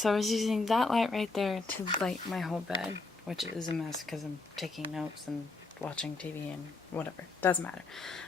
So I was using that light right there to light my whole bed, which is a mess because I'm taking notes and watching TV and whatever. Doesn't matter.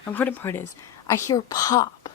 The important part is I hear a pop.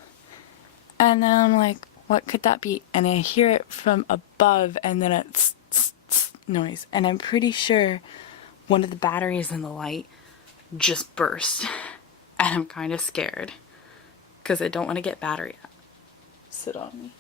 And then I'm like, what could that be? And I hear it from above and then it's noise. And I'm pretty sure one of the batteries in the light just burst. And I'm kind of scared because I don't want to get battery out. Sit on me.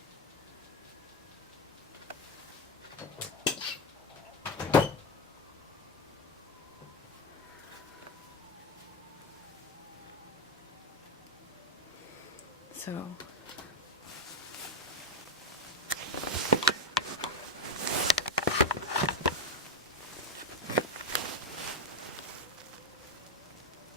So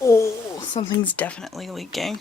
oh, something's definitely leaking.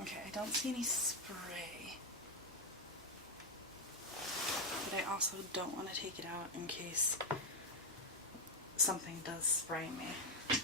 Okay, I don't see any spray. But I also don't want to take it out in case something does spray me.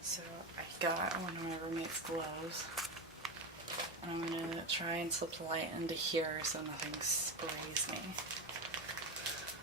So I got one of my roommate's gloves. And I'm gonna try and slip the light into here so nothing sprays me.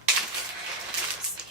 Let's see.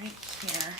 Right here.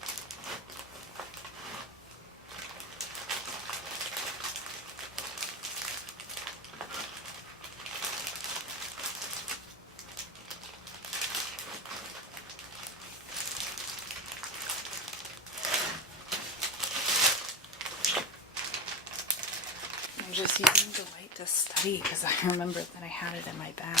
I'm just using the light to study because I remember that I had it in my bag.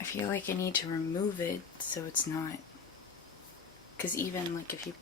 I feel like I need to remove it so it's not, because even like if you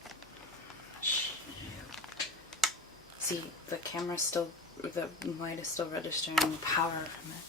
see the camera's still, the light is still registering the power from it.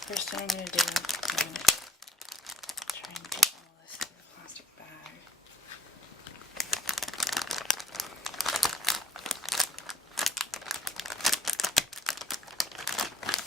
First thing I'm going to do, I'm going to try and get all this through the plastic bag.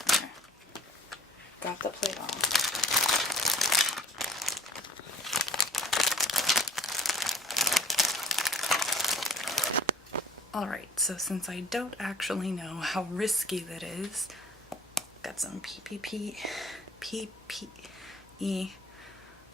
There. Got the plate off. Alright, so since I don't actually know how risky that is, got some PPE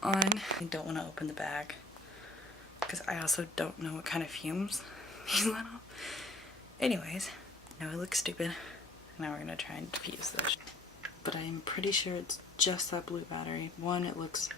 on. I don't want to open the bag because I also don't know what kind of fumes these let off. Anyways, now I look stupid. Now we're going to try and defuse this. But I'm pretty sure it's just that blue battery. One, it looks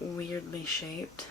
weirdly shaped.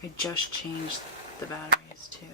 I just changed the batteries too.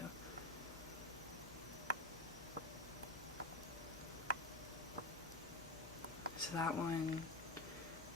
So that one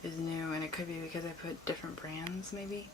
is new, and it could be because I put different brands maybe.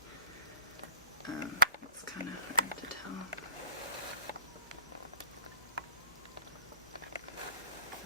It's kind of hard to tell.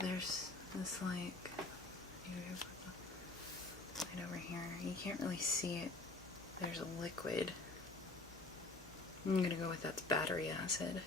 There's this like light over here. You can't really see it. There's a liquid. I'm gonna go with that's battery acid.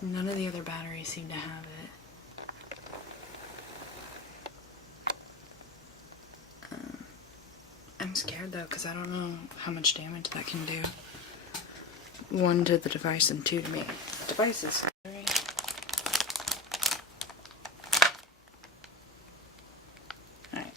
None of the other batteries seem to have it. I'm scared though because I don't know how much damage that can do. One to the device and two to me. The device is scary. Alright,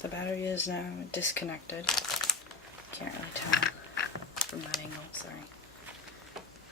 the battery is now disconnected. Can't really tell from that angle, sorry.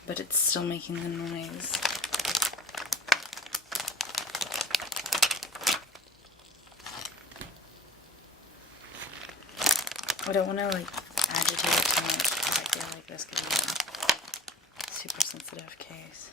But it's still making the noise. I don't want to like agitate it too much because I feel like this could be a super sensitive case.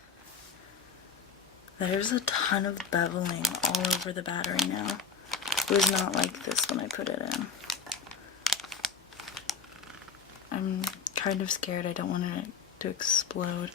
There's a ton of beveling all over the battery now. It was not like this when I put it in. I'm kind of scared. I don't want to to explode.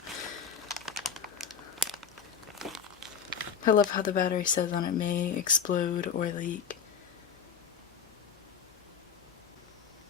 I love how the battery says on it may explode or leak.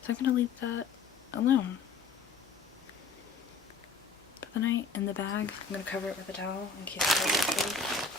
So I'm gonna leave that alone. For the night in the bag, I'm gonna cover it with a towel in case it gets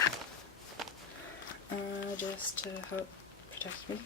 just to help protect me.